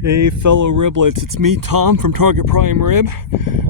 Hey fellow riblets, it's me Tom from Target Prime Rib.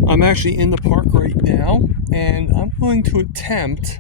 I'm actually in the park right now and I'm going to attempt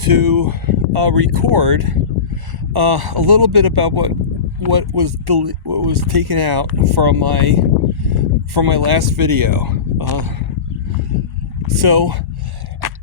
to record a little bit about what was taken out from my last video. So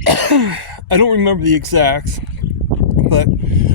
I don't remember the exacts, but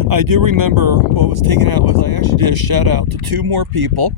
I do remember what was taken out was I actually did a shout out to two more people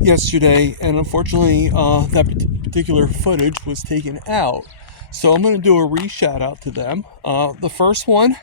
yesterday, and unfortunately that particular footage was taken out, so I'm going to do a re-shout out to them. The first one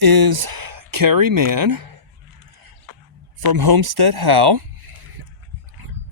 is Kerry Mann from Homestead How,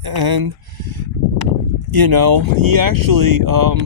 and he actually took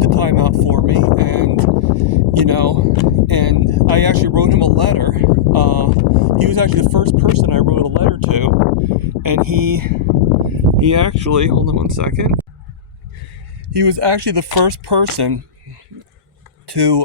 the time out for me, and I actually wrote him a letter. He was actually the first person I wrote a letter to, and he actually, hold on one second, he was actually the first person to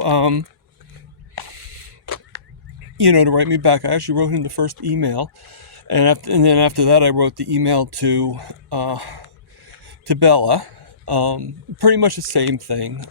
to write me back. I actually wrote him the first email, and then after that I wrote the email to Bella. Pretty much the same thing,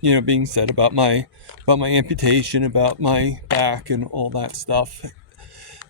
being said about my amputation, about my back and all that stuff.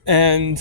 And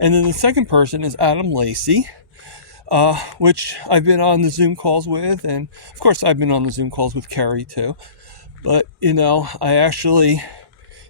then the second person is Adam Lacey, which I've been on the Zoom calls with, and of course I've been on the Zoom calls with Carrie too. But I actually,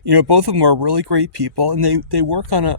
both of them are really great people, and they work on a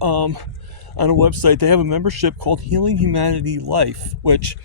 website. They have a membership called Healing Humanity Life, which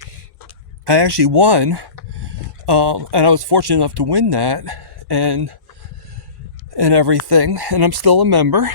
I actually won, and I was fortunate enough to win that, and everything, and I'm still a member.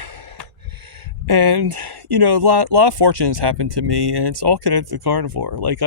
And a lot of fortunes happened to me, and it's all connected to carnivore. Like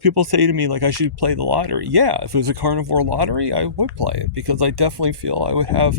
people say to me, like, I should play the lottery. Yeah, if it was a carnivore lottery, I would play it, because I definitely feel I would have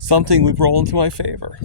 something would roll into my favor.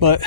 But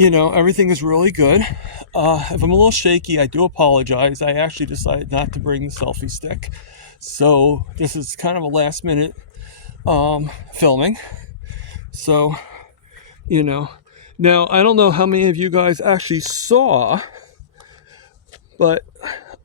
everything is really good. If I'm a little shaky, I do apologize. I actually decided not to bring the selfie stick, so this is kind of a last minute filming. So, now I don't know how many of you guys actually saw, but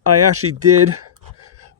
I actually did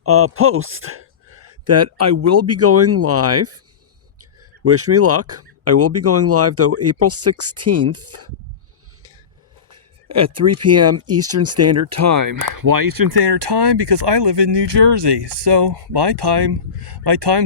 post that I will be going live. Wish me luck. I will be going live though April 16th at 3 p.m. Eastern Standard Time. Why Eastern Standard Time? Because I live in New Jersey, so my time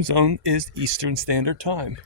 zone is Eastern Standard Time.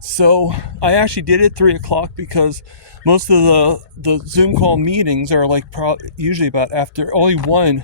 So I actually did it 3 o'clock because most of the Zoom call meetings are like usually about after. Only one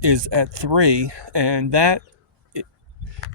is at 3, and that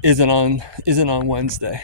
isn't on Wednesday.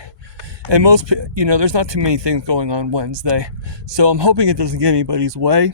And most, there's not too many things going on Wednesday, so I'm hoping it doesn't get anybody's way.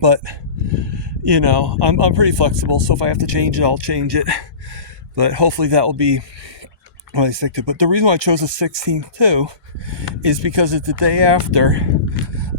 But I'm pretty flexible, so if I have to change it, I'll change it. But hopefully that will be what I stick to. But the reason why I chose the 16th too is because it's the day after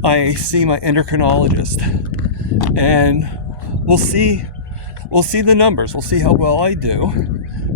I see my endocrinologist, and we'll see the numbers. We'll see how well I do,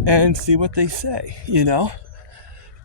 and see what they say,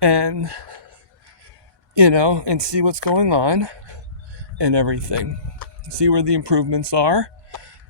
and and see what's going on and everything. See where the improvements are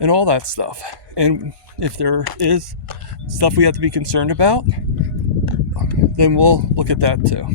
and all that stuff. And if there is stuff we have to be concerned about, then we'll look at that too.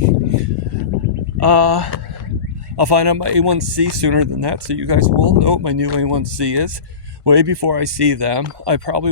I'll find out my A1C sooner than that, so you guys will know what my new A1C is way before I see them. I probably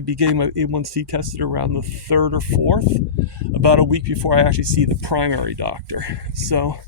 be getting my A1C tested around the 3rd or 4th, about a week before I actually see the primary doctor. So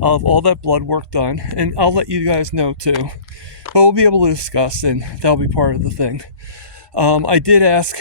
I'll have all that blood work done, and I'll let you guys know too. But we'll be able to discuss, and that'll be part of the thing. I did ask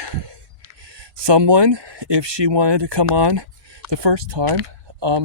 someone if she wanted to come on the first time. I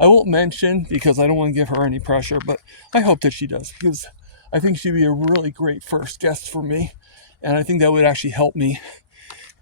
won't mention, because I don't want to give her any pressure, but I hope that she does, because I think she'd be a really great first guest for me, and I think that would actually help me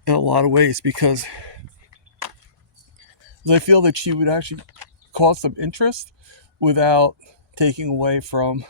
in a lot of ways, because I feel that she would actually cause some interest without taking away from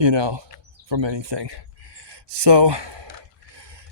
anything. So,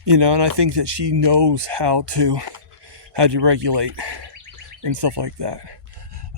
and I think that she knows how to regulate and stuff like that.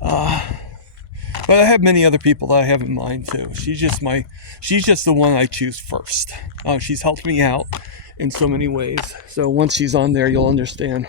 But I have many other people that I have in mind too. She's just the one I choose first. She's helped me out in so many ways. So once she's on there, you'll understand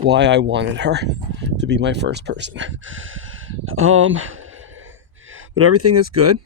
why I wanted her to be my first person. But everything is good.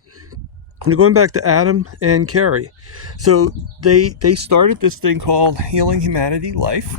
I'm going back to Adam and Carrie. So they started this thing called Healing Humanity Life,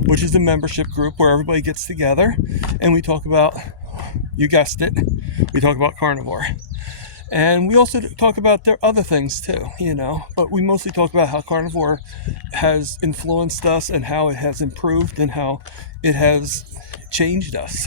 which is a membership group where everybody gets together and we talk about, you guessed it, we talk about carnivore. And we also talk about their other things too, but we mostly talk about how carnivore has influenced us and how it has improved and how it has changed us,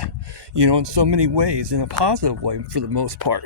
in so many ways, in a positive way for the most part.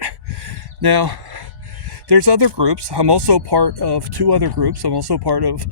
Now, there's other groups. I'm also part of 2 other groups. I'm also part of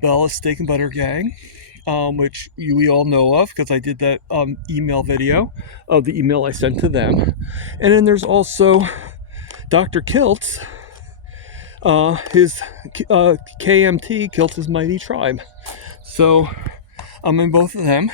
Bella's Steak and Butter Gang, which we all know of because I did that email video of the email I sent to them. And then there's also Dr. Kiltz, his KMT, Kiltz's Mighty Tribe. So I'm in both of them.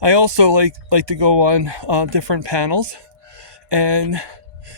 I also like to go on different panels and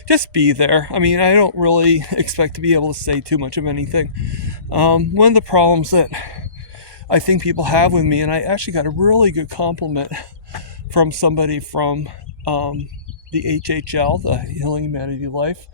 just be there. I mean, I don't really expect to be able to say too much of anything. One of the problems that I think people have with me, and I actually got a really good compliment from somebody from the HHL, the Healing Humanity Life,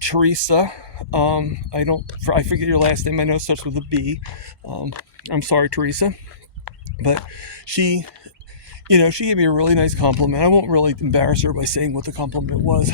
Teresa. I forget your last name. I know it starts with a B. I'm sorry, Teresa, but she gave me a really nice compliment. I won't really embarrass her by saying what the compliment was,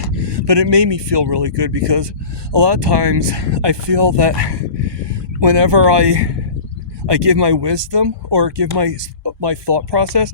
but it made me feel really good because a lot of times I feel that whenever I give my wisdom or give my thought process,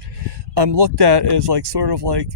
I'm looked at as sort of like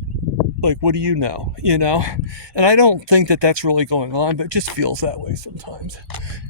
what do you know, And I don't think that that's really going on, but it just feels that way sometimes.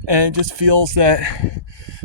And it just feels that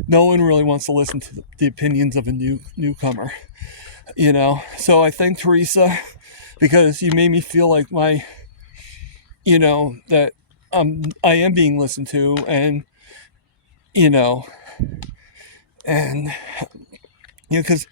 no one really wants to listen to the opinions of a newcomer. So I thank Teresa because you made me feel like that I am being listened to, and because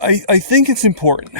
I think it's important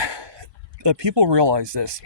that people realize this.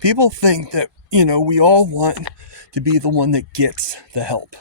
People think that we all want to be the one that gets the help,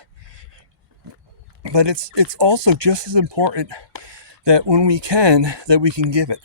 but it's also just as important that when we can, that we can give it.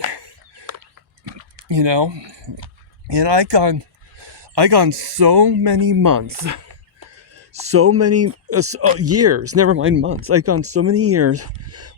And I gone so many months, so many years, never mind months. I've gone so many years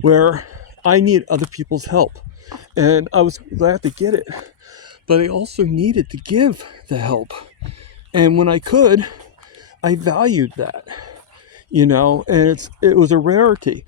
where I need other people's help, and I was glad to get it, but I also needed to give the help. And when I could, I valued that, and it was a rarity.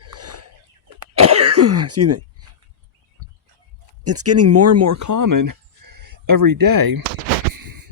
Excuse me. It's getting more and more common every day,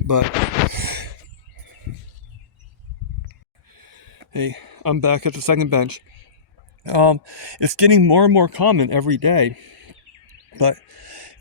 but hey, I'm back at the second bench. It's getting more and more common every day, but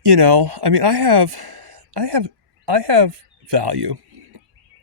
I mean, I have value,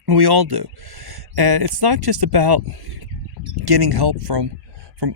and we all do, and it's not just about getting help from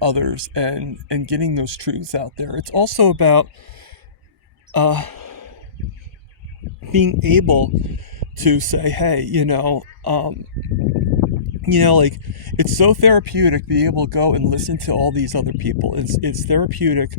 others and getting those truths out there. It's also about being able to say, hey, it's so therapeutic to be able to go and listen to all these other people. It's therapeutic,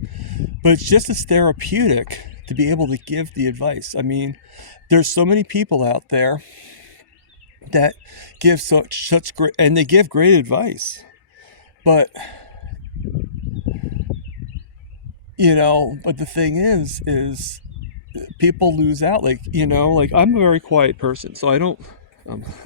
but it's just as therapeutic to be able to give the advice. I mean, there's so many people out there that give such great, and they give great advice, but but the thing is people lose out. I'm a very quiet person, so I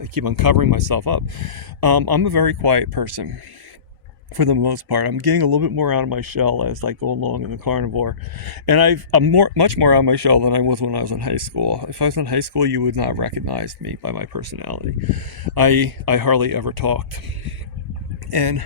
keep on covering myself up. I'm a very quiet person for the most part. I'm getting a little bit more out of my shell as I go along in the carnivore, and I'm much more out of my shell than I was when I was in high school. If I was in high school, you would not have recognized me by my personality. I hardly ever talked, and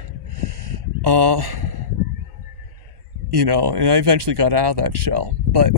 and I eventually got out of that shell, but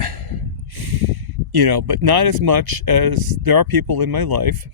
not as much as there are people in my life.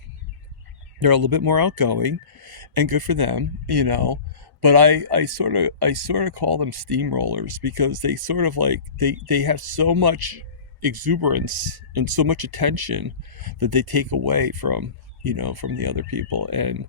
They're a little bit more outgoing, and good for them, but I sort of call them steamrollers because they sort of they have so much exuberance and so much attention that they take away from, from the other people. And,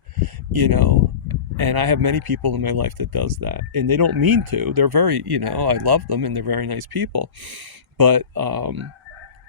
you know, and I have many people in my life that does that, and they don't mean to. They're very, I love them and they're very nice people, but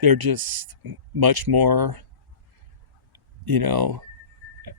they're just much more, you know,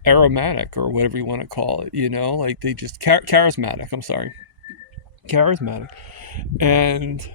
aromatic, or whatever you want to call it, like they just charismatic. I'm sorry, charismatic. And,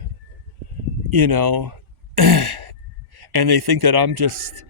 you know, and they think that I'm just,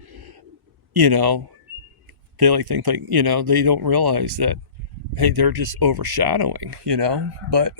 they think they don't realize that, hey, they're just overshadowing, but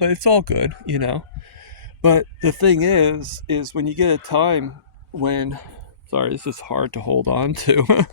it's all good, But the thing is when you get a time when, sorry, this is hard to hold on to,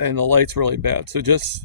and the light's really bad. So just,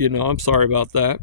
I'm sorry about that.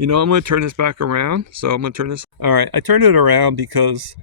I'm going to turn this back around. So I'm going to turn this. All right. I turned it around because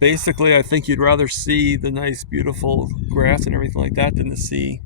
basically I think you'd rather see the nice, beautiful grass and everything like that than to see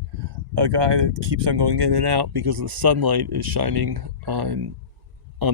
a guy that keeps on going in and out because the sunlight is shining on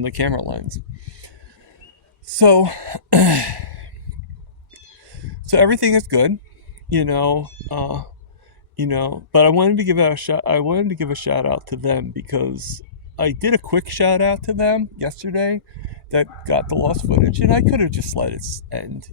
the camera lens. So, so everything is good, but I wanted to give a shout out to them because I did a quick shout out to them yesterday that got the lost footage, and I could have just let it end,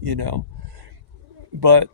but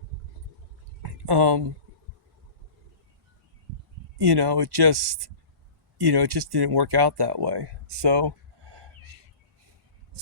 it just didn't work out that way. So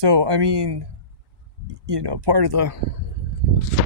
I mean, part of the,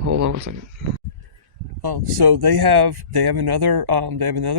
hold on one second. So they have another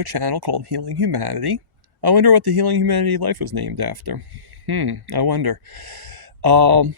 channel called Healing Humanity. I wonder what the Healing Humanity Life was named after. I wonder.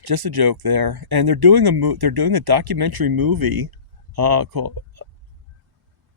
Just a joke there. And they're doing a documentary movie called,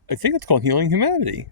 I think it's called Healing Humanity.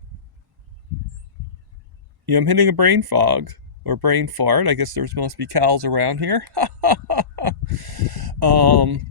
I'm hitting a brain fog or brain fart. I guess there must be cows around here. On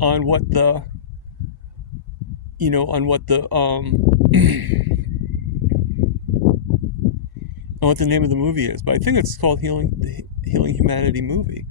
what the on what the what the name of the movie is, but I think it's called Healing Humanity movie.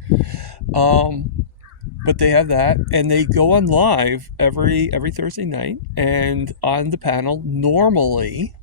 But they have that, and they go on live every Thursday night, and on the panel normally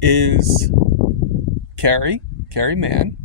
is Carrie Mann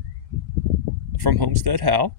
from Homestead How,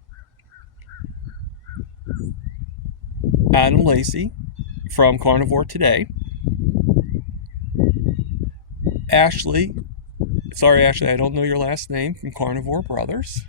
Adam Lacey from Carnivore Today, Ashley, I don't know your last name, from Carnivore Brothers.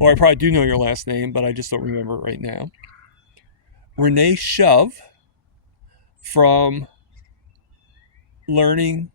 Or I probably do know your last name, but I just don't remember it right now. Renee Shove from Learning,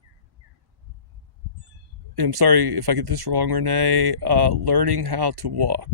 I'm sorry if I get this wrong, Renee, Learning How to Walk.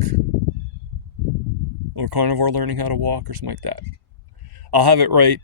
Or Carnivore Learning How to Walk, or something like that. I'll have it right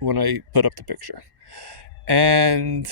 when I put up the picture. And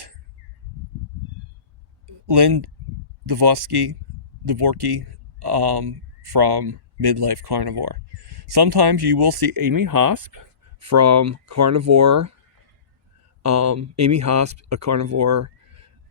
Lynn Dvorsky from Midlife Carnivore. Sometimes you will see Amy Hosp from Carnivore, Amy Hosp, a Carnivore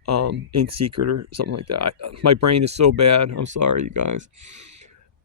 in Secret or something like that. My brain is so bad. I'm sorry, you guys.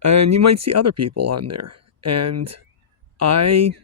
And you might see other people on there. And I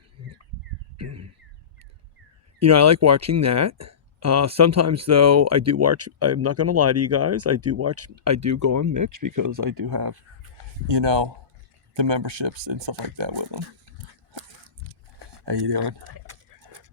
like watching that. Sometimes though, I do watch, I'm not going to lie to you guys, I do go on Mitch because I do have, the memberships and stuff like that with them. How you doing?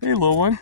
Hey, little one.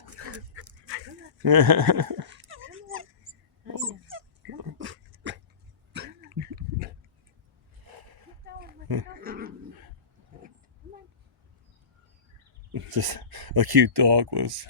Just a cute dog was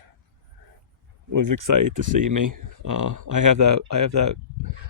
excited to see me. I have that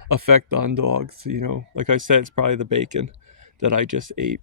effect on dogs. Like I said, it's probably the bacon that I just ate.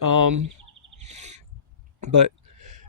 But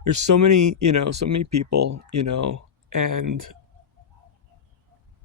there's so many people, and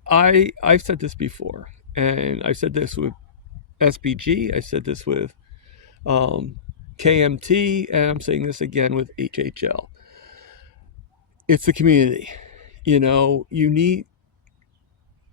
I've said this before, and I said this with SBG. I said this with KMT, and I'm saying this again with HHL. It's the community.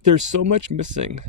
There's so much missing,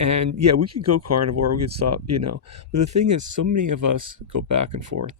And yeah, we could go carnivore, we could stop, but the thing is, so many of us go back and forth,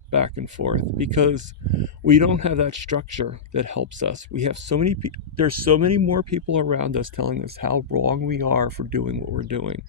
because we don't have that structure that helps us. We have so many there's so many more people around us telling us how wrong we are for doing what we're doing,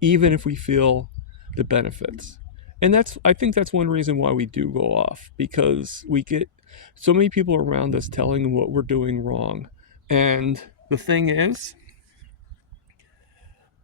even if we feel the benefits. And I think that's one reason why we do go off, because we get so many people around us telling what we're doing wrong. And the thing is,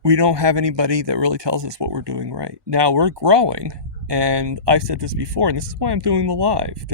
we don't have anybody that really tells us what we're doing right. Now we're growing, and I've said this before, and this is why I'm doing the live.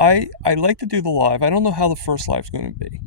I like to do the live. I don't know how the first live's going to be,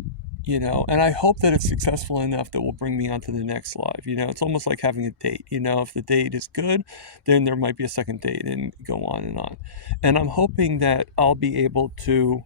and I hope that it's successful enough that will bring me on to the next live. It's almost like having a date. If the date is good, then there might be a second date, and go on and on. And I'm hoping that I'll be able to,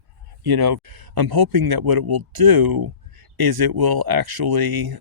I'm hoping that what it will do is it will actually,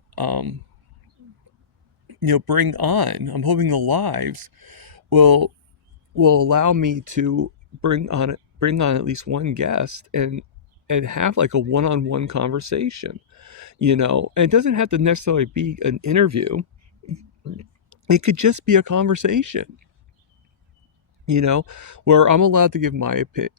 bring on. I'm hoping the lives will allow me to bring on at least one guest, and have like a one-on-one conversation. And it doesn't have to necessarily be an interview. It could just be a conversation. You know, where I'm allowed to give my opinion,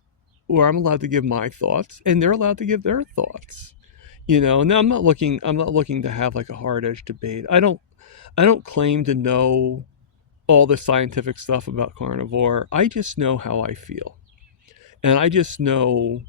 where I'm allowed to give my thoughts, and they're allowed to give their thoughts. Now I'm not looking to have like a hard edge debate. I don't claim to know all the scientific stuff about carnivore. I just know how I feel. And I just know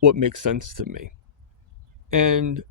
what makes sense to me. And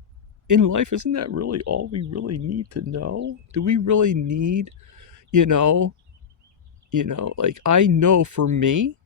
in life, isn't that really all we really need to know? Do we really need, you know, like, I know for me,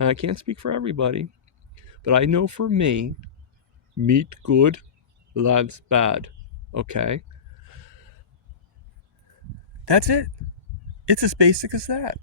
and I can't speak for everybody, but I know for me, meat good, lunch bad. Okay? That's it. It's as basic as that.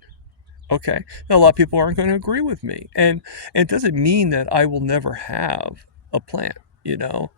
Okay. Now, a lot of people aren't going to agree with me. And it doesn't mean that I will never have a plant, you know.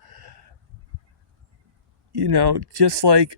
Just like,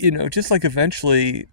eventually,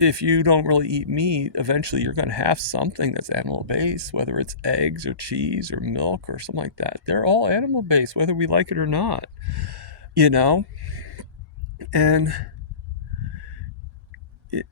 if you don't really eat meat, eventually you're going to have something that's animal based, whether it's eggs or cheese or milk or something like that. They're all animal based, whether we like it or not, you know? And, it,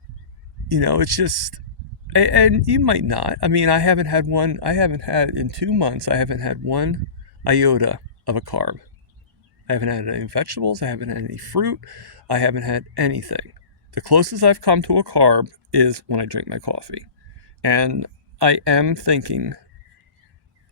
it's just, and you might not. I mean, I haven't had, in 2 months, I haven't had one iota of a carb. I haven't had any vegetables. I haven't had any fruit. I haven't had anything. The closest I've come to a carb is when I drink my coffee. And I am thinking,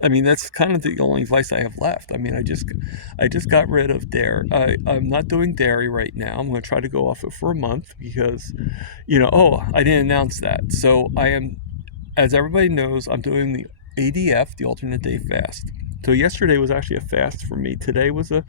I mean, that's kind of the only vice I have left. I mean, I just got rid of dairy. I'm not doing dairy right now. I'm going to try to go off it for a month because, I didn't announce that. So I am, as everybody knows, I'm doing the ADF, the alternate day fast. So yesterday was actually a fast for me. Today was a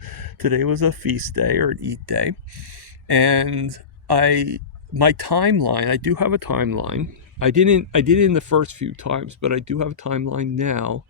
feast day, or an eat day. And my timeline, I do have a timeline. I did it in the first few times, but I do have a timeline now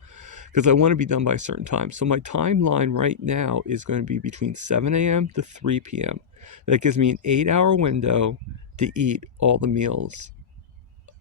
because I want to be done by a certain time. So my timeline right now is going to be between 7 a.m. to 3 p.m. That gives me an 8-hour window to eat all the meals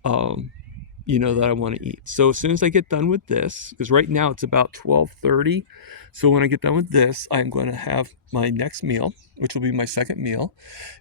that I want to eat. So as soon as I get done with this, because right now it's about 12:30, so when I get done with this, I'm going to have my next meal, which will be my second meal.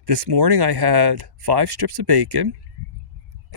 This morning I had 5 strips of bacon,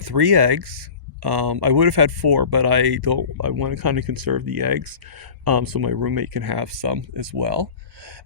3 eggs. I would have had 4, but I want to kind of conserve the eggs, so my roommate can have some as well,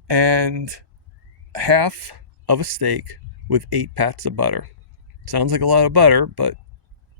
and half of a steak with 8 pats of butter. Sounds like a lot of butter, but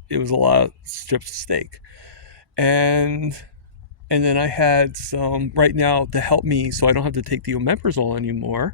it was a lot of strips of steak. And then I had some, right now, to help me so I don't have to take the omeprazole anymore.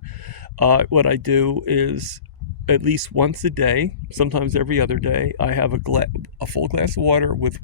What I do is, at least once a day, sometimes every other day, I have a full glass of water with,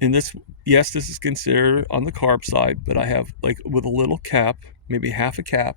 yes, this is considered on the carb side, but I have, like, with a little cap, maybe half a cap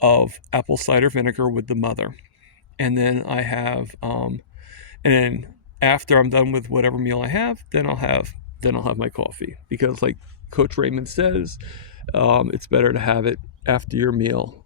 of apple cider vinegar with the mother. And then I have, and then after I'm done with whatever meal I have, then I'll have my coffee, because, like Coach Raymond says, it's better to have it after your meal,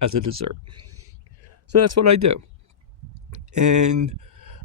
as a dessert. So that's what I do. And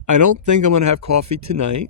I don't think I'm going to have coffee today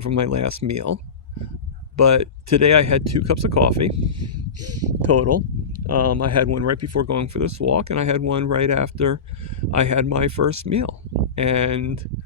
for my last meal. But today I had 2 cups of coffee total. I had one right before going for this walk, and I had one right after I had my first meal. And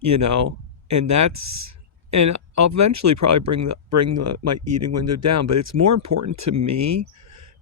you know, and that's and I'll eventually probably bring my eating window down. But it's more important to me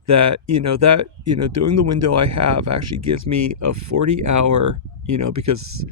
that doing the window I have actually gives me a 40-hour, because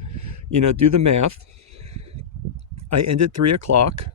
do the math. I end at 3 o'clock,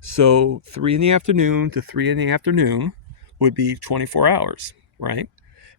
so 3 in the afternoon to 3 in the afternoon would be 24 hours, right?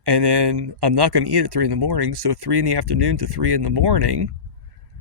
And then I'm not going to eat at 3 in the morning, so 3 in the afternoon to 3 in the morning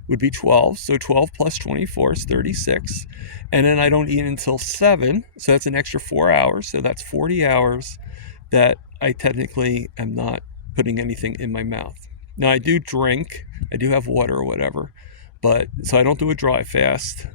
would be 12. So 12 plus 24 is 36. And then I don't eat until 7, so that's an extra 4 hours. So that's 40 hours that I technically am not putting anything in my mouth. Now I do drink, I do have water or whatever, but so I don't do a dry fast.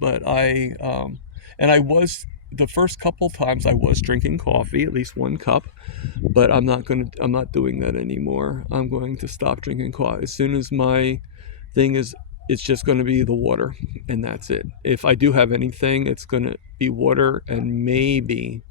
But and I was the first couple times I was drinking coffee, at least 1 cup, but I'm not doing that anymore. I'm going to stop drinking coffee as soon as my thing is. It's just going to be the water, and that's it. If I do have anything, it's going to be water and maybe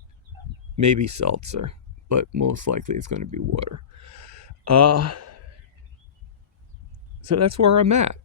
seltzer, but most likely it's going to be water. So that's where I'm at.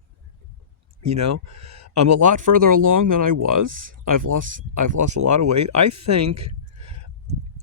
I'm a lot further along than I was. I've lost a lot of weight. I think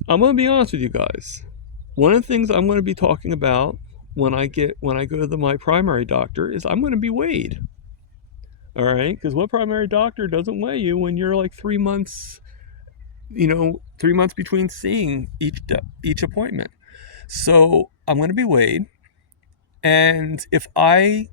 I'm going to be honest with you guys. One of the things I'm going to be talking about when I go to my primary doctor is I'm going to be weighed. All right, because what primary doctor doesn't weigh you when you're like 3 months, 3 months between seeing each appointment? So I'm going to be weighed, and if I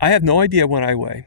have no idea when I weigh.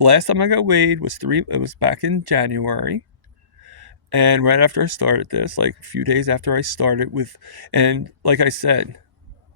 Last time I got weighed was back in January, and right after I started this, like a few days after I started and like I said,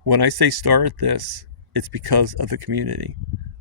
when I say started this, it's because of the community.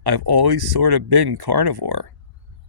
I've always sort of been carnivore.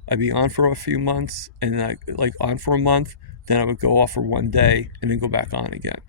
I'd be on for a few months, and then on for a month, then I would go off for 1 day and then go back on again.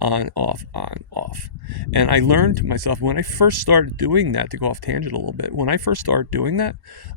On, off, on, off. And I learned to myself when I first started doing that, to go off tangent a little bit, when I first started doing that,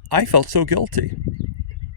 I felt so guilty.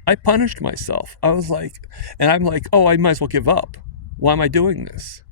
I punished myself. I was like, and I'm like, oh, I might as well give up. Why am I doing this?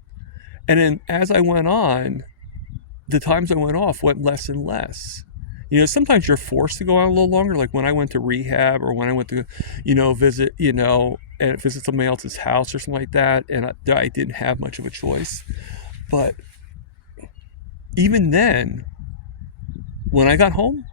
And then as I went on, the times I went off went less and less. Sometimes you're forced to go on a little longer, like when I went to rehab or when I went to, visit, and visit somebody else's house or something like that, and I didn't have much of a choice. But even then, when I got home,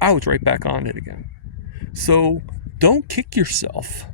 I was right back on it again. So don't kick yourself.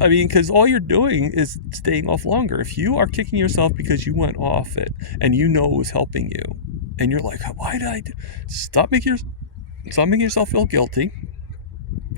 Because all you're doing is staying off longer. If you are kicking yourself because you went off it and it was helping you, and you're like, why did I stop making yourself feel guilty?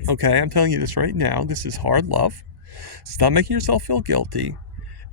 Okay, I'm telling you this right now. This is hard love. Stop making yourself feel guilty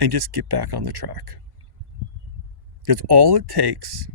and just get back on the track. Because all it takes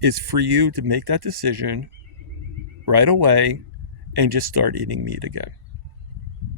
is for you to make that decision right away and just start eating meat again.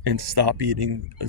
And stop eating the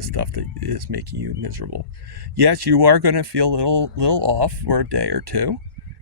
stuff that is making you miserable. Yes, you are going to feel a little off for a day or two.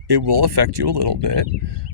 It will affect you a little bit,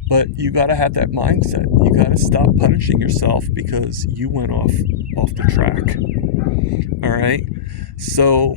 but you got to have that mindset. You got to stop punishing yourself because you went off the track. All right. So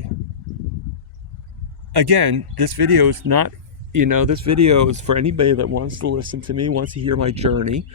again, this video is not, this video is for anybody that wants to listen to me, wants to hear my journey.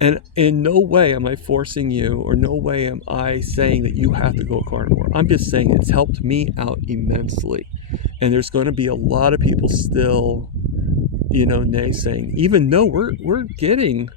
And in no way am I forcing you, or no way am I saying that you have to go carnivore. I'm just saying it's helped me out immensely. And there's going to be a lot of people still, naysaying, even though we're getting,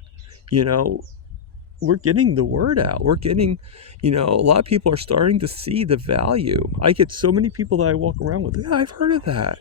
we're getting the word out. We're getting, a lot of people are starting to see the value. I get so many people that I walk around with. Yeah, I've heard of that.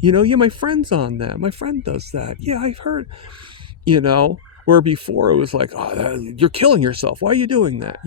Yeah, my friend's on that. My friend does that. Yeah, I've heard, where before it was like, oh, you're killing yourself. Why are you doing that?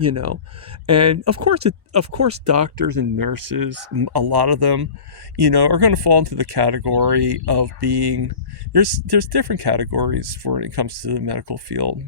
And of course, doctors and nurses, a lot of them, are going to fall into the category of being, there's different categories for when it comes to the medical field.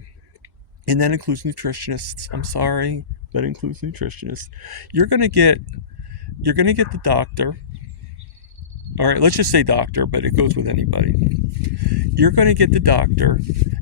And that includes nutritionists. I'm sorry, but it includes nutritionists. You're going to get the doctor. All right, let's just say doctor, but it goes with anybody. You're going to get the doctor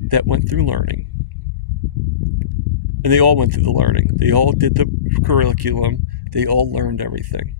that went through learning. And they all went through the learning. They all did the curriculum. They all learned everything.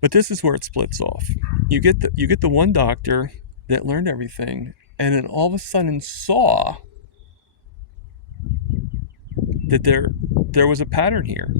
But this is where it splits off. You get the one doctor that learned everything, and then all of a sudden saw that there was a pattern here,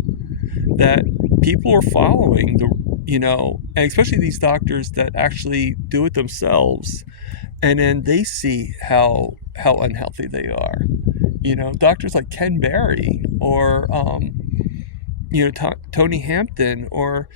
that people are following and especially these doctors that actually do it themselves, and then they see how unhealthy they are. Doctors like Ken Berry, or Tony Hampton, or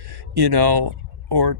or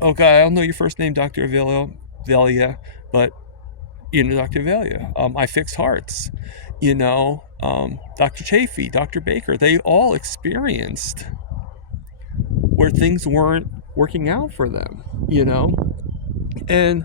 oh god, I don't know your first name, Dr. Avelia, but Dr. Avelia. I Fix Hearts. Dr. Chafee, Dr. Baker. They all experienced where things weren't working out for them, and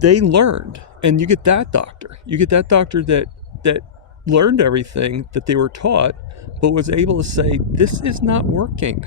they learned. And you get that doctor. that learned everything that they were taught, but was able to say, this is not working.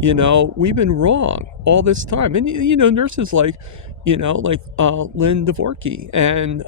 We've been wrong all this time. And, nurses like Lynn Dvorky, and,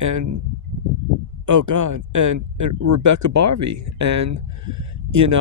and, oh God, and Rebecca Barbie, and, and,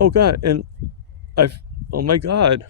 oh God, and oh my God,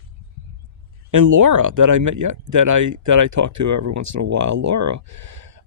and Laura, that I met that I talk to every once in a while. Laura.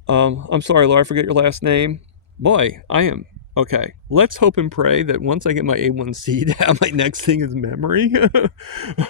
I'm sorry, Laura, I forget your last name. Boy, I am. Okay, let's hope and pray that once I get my A1C down, my next thing is memory.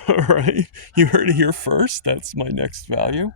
All right, you heard it here first. That's my next value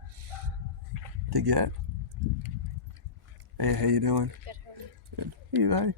to get. Hey, how you doing? Good. Hey, bye.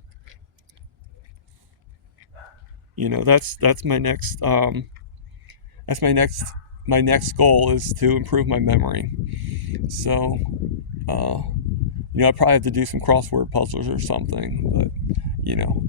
That's my next. That's my next goal is to improve my memory. So, I probably have to do some crossword puzzles or something, but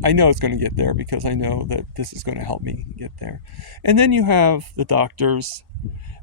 I know it's going to get there, because I know that this is going to help me get there. And then you have the doctors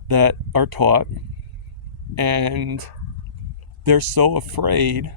that are taught, and they're so afraid.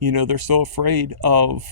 They're so afraid of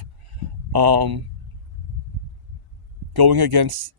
going against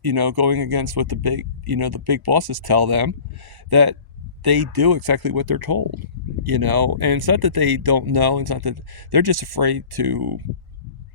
what the big bosses tell them, that they do exactly what they're told. And it's not that they don't know, it's not that they're just afraid to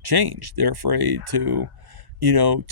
change. They're afraid to go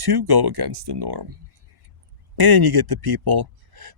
against the norm. And then you get the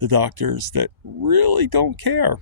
doctors that really don't care,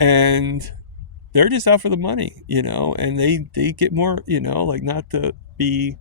and they're just out for the money, and they get more, not to be,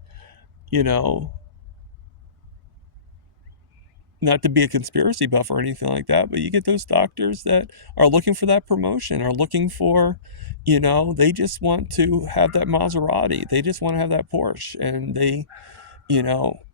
not to be a conspiracy buff or anything like that, but you get those doctors that are looking for that promotion, are looking for, they just want to have that Maserati. They just want to have that Porsche, and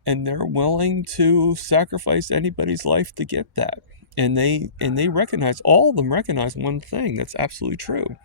and they're willing to sacrifice anybody's life to get that. And they recognize, all of them recognize one thing that's absolutely true.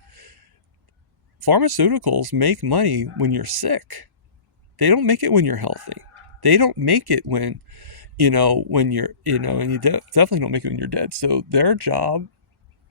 Pharmaceuticals make money when you're sick. They don't make it when you're healthy. They don't make it when you're, and you definitely don't make it when you're dead. So their job,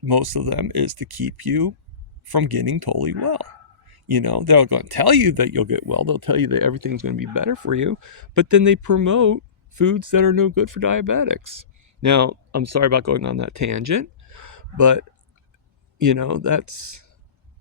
most of them, is to keep you from getting totally well. They're going to tell you that you'll get well. They'll tell you that everything's going to be better for you. But then they promote foods that are no good for diabetics. Now, I'm sorry about going on that tangent, but, that's,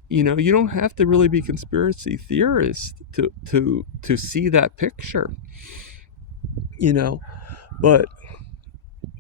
you don't have to really be a conspiracy theorist to see that picture, but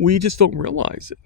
we just don't realize it.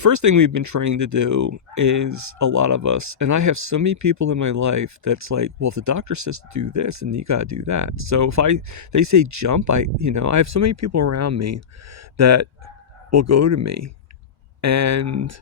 First thing we've been trained to do is, a lot of us, and I have so many people in my life that's like, well, if the doctor says to do this, and you got to do that. So if they say jump, I have so many people around me that will go to me, and,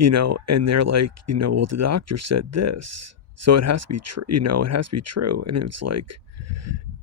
and they're like, well, the doctor said this, so it has to be true, it has to be true. And it's like,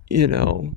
and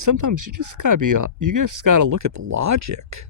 sometimes you just gotta look at the logic.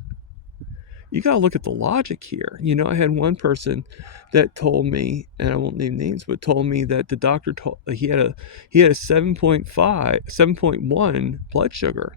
You gotta look at the logic here. I had one person that told me, and I won't name names, but told me that the doctor told he had a 7.1 blood sugar,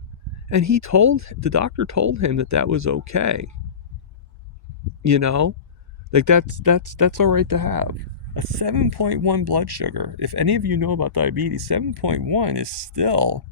and the doctor told him that was okay. Like that's all right to have a 7.1 blood sugar. If any of you know about diabetes, 7.1 is still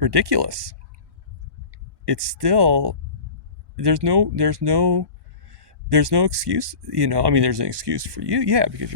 ridiculous. it's still, there's no excuse, I mean, there's an excuse for you, yeah, because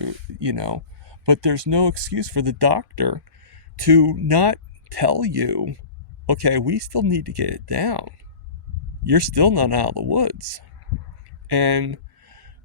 but there's no excuse for the doctor to not tell you, okay, we still need to get it down. You're still not out of the woods. And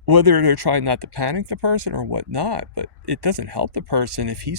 whether they're trying not to panic the person or whatnot, but it doesn't help the person if he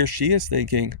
or she is thinking,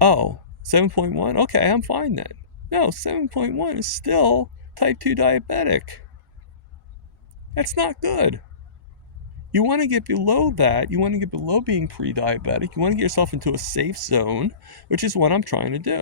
oh, 7.1, okay, I'm fine then. No, 7.1 is still type 2 diabetic. That's not good. You want to get below that. You want to get below being pre-diabetic. You want to get yourself into a safe zone, which is what I'm trying to do.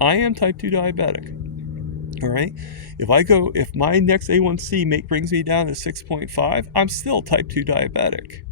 I am type 2 diabetic. All right. If my next A1C brings me down to 6.5, I'm still type 2 diabetic.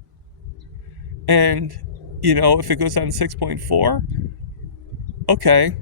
And, if it goes down to 6.4, okay,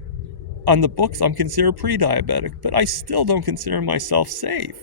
on the books, I'm considered pre-diabetic, but I still don't consider myself safe.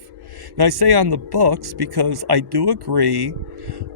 And I say on the books because I do agree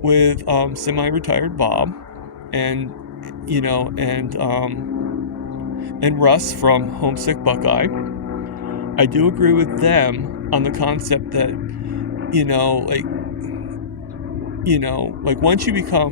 with semi-retired Bob and and Russ from Homesick Buckeye. I do agree with them on the concept that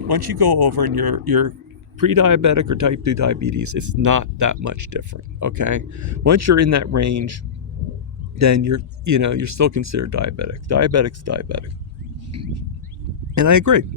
once you go over and you're pre-diabetic or type 2 diabetes, it's not that much different. Okay, once you're in that range, then you're still considered diabetic. Diabetic's diabetic. And I agree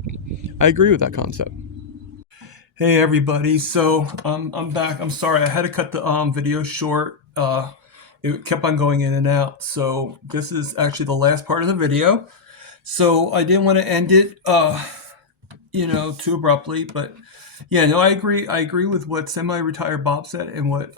with that concept. Hey everybody, so I'm back. I'm sorry, I had to cut the video short. It kept on going in and out, so this is actually the last part of the video. So I didn't want to end it too abruptly, but yeah, no, I agree with what semi-retired Bob said and what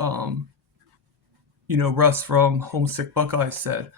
Russ from Homesick Buckeye said,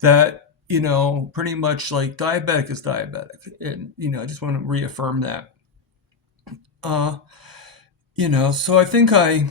that pretty much like diabetic is diabetic, and I just want to reaffirm that. So I think I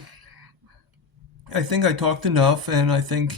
talked enough, and I think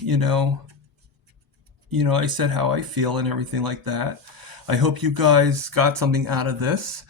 I said how I feel and everything like that. I hope you guys got something out of this,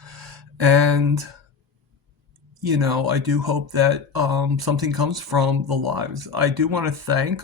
and I do hope that something comes from the lives. I do want to thank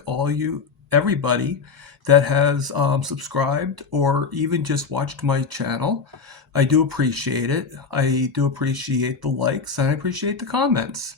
everybody that has subscribed or even just watched my channel. I do appreciate it. I do appreciate the likes, and I appreciate the comments.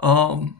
And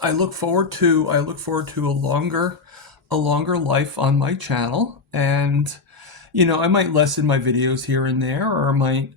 I look forward to a longer life on my channel, and I might lessen my videos here and there, or I might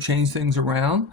change things around.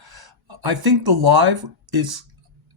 I think the live is,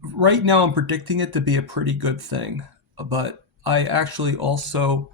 right now I'm predicting it to be a pretty good thing, but I actually also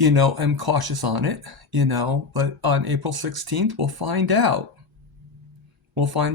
am cautious on it, but on April 16th we'll find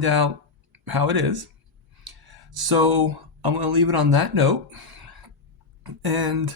out how it is. So I'm going to leave it on that note, and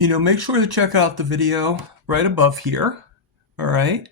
make sure to check out the video right above here. All right.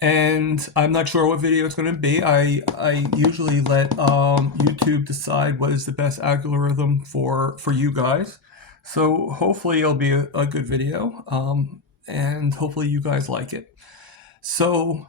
And I'm not sure what video it's going to be. I usually let YouTube decide what is the best algorithm for you guys. So hopefully it'll be a good video, and hopefully you guys like it. So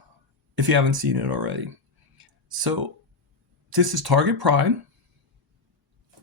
if you haven't seen it already. So this is Target Prime,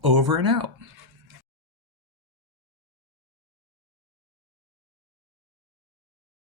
over and out.